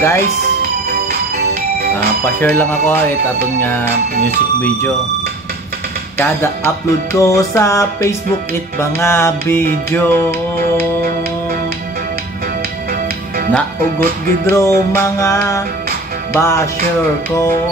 guys, pa-share lang ako atong nga music video. Kada upload ko sa Facebook mga video, naugot gidro mga basher ko.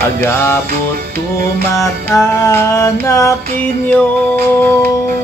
Agabot tumataanakin yun,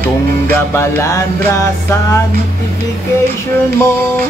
tungga balandra sa notification mo.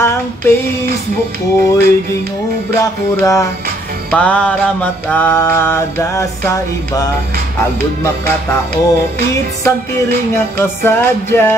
Ang Facebook ko'y ginubra-kura para matada sa iba. Agud makatao, it's ang kiringa kasadya.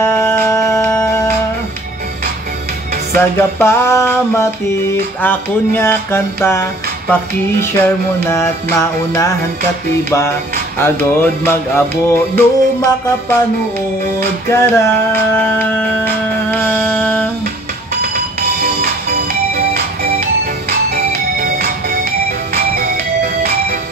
Sagapamatit ako nga kanta, paki-share mo na't maunahan katiba. Agod mag-abo, do makapanood ka ra.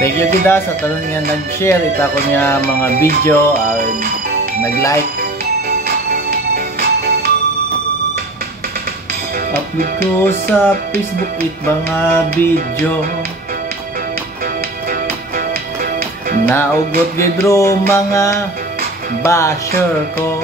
Thank you kita sa tanan nga nag-share ita ko nga mga video, nag-like. Upload ko sa Facebook mga video, naugot gidro mga basher ko.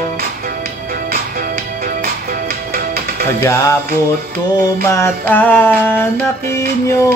Agabot ko matanakin nyo,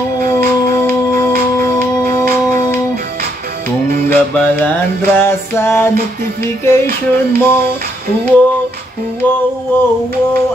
tungga balandra sa notification mo.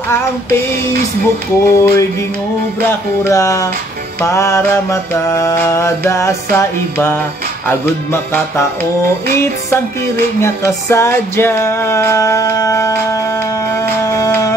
Ang Facebook ko'y ginubra-kura para matada sa iba. Agud makatao, it's ang kiri nga kasadya.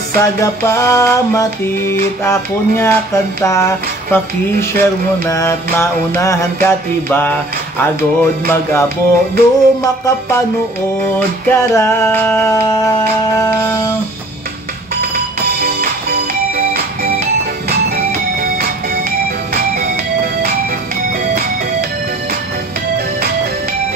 Sagapamatit ako nga kanta, paki-share mo na't maunahan katiba. Agod mag-abo, do makapanood ka ra.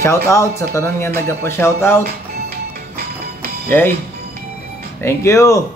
Shout out sa tanan nga nagapa-shout out. Okay. Thank you.